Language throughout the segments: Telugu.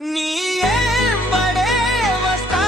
నీ ఎంబడే వస్తా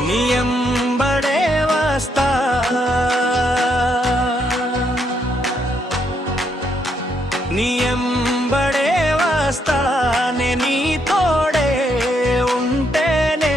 నీ ఎంబడే వస్తా నీ ఎంబడే వస్తా నీ తోడే ఉంటేనే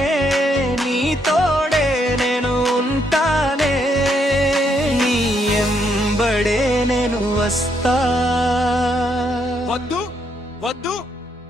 నీ తోడే నేను ఉంటానే నీ ఎంబడే నేను వస్తా వద్దు వద్దు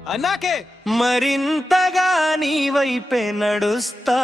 అన్నాకే మరింతగా నీ వైపే నడుస్తా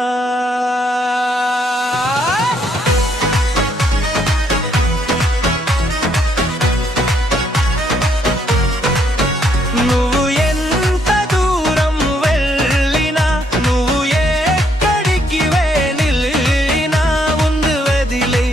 నువ్వు ఎంత దూరం వెళ్ళినా నువ్వు ఎక్కడికి వెళ్ళినా ముందు వదిలే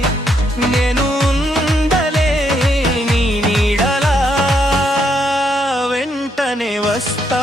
నేను ఉండలే నీ నీడలా వెంటనే వస్తా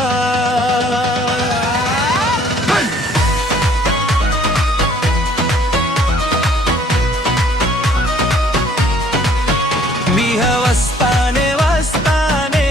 వస్తానే వస్తానే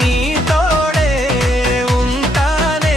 నీ తోడే ఉంటానే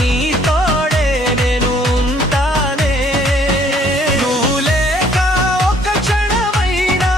నీ తోడే నేను ఉంటానే నువ్వు లేక ఒక క్షణమైనా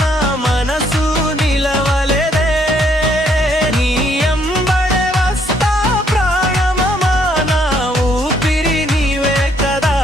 నా మనసు నిలవలేదే నీ ఎంబడే వస్తా ప్రాణమమా నా ఊపిరి నీవే కదా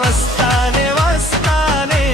వస్తానే వస్తానే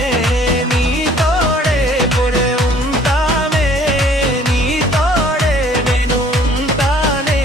నీ తోడే పొడే ఉంటానే నీ తోడే నేను ఉంటానే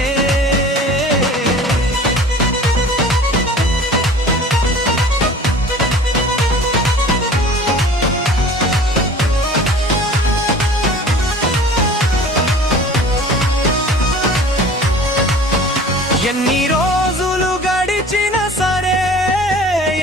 ఎన్ని రోజులు గడిచినా సరే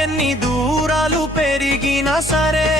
ఎన్ని దూరాలు పెరిగినా సరే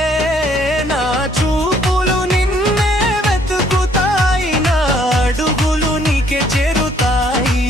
నా చూపులు నిన్నే వెతుకుతాయి నా అడుగులు నీకే చేరుతాయి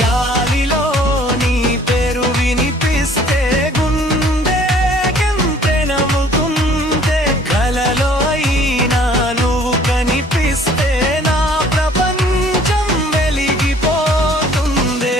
గాలిలో నీ పేరు వినిపిస్తే గుండెకెంతే నమ్ముకుంటే కలలో అయినా నువ్వు కనిపిస్తే నా ప్రపంచం వెలిగిపోతుందే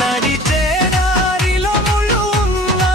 నడిచే దారిలో ముళ్ళు ఉన్నా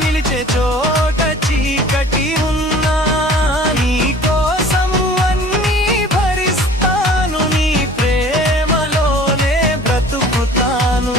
నిలిచే చోట చీకటి ఉన్నా నీ కోసం అన్నీ భరిస్తాను నీ ప్రేమలోనే బ్రతుకుతాను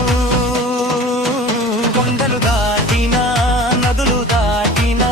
కొండలు దాటినా నదులు దాటినా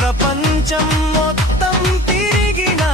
ప్రపంచం మొత్తం తిరిగినా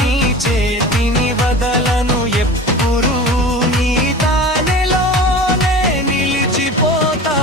నీ చేతిని వదలను ఎప్పుడు నీ తానెలోనే నిలిచిపోతా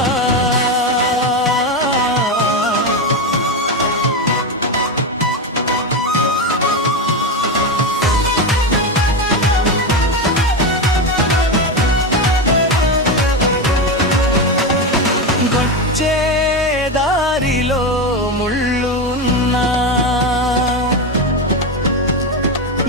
వచ్చే దారిలో ముళ్ళు ఉన్నా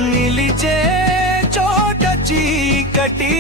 నిలిచే చోట చీకటి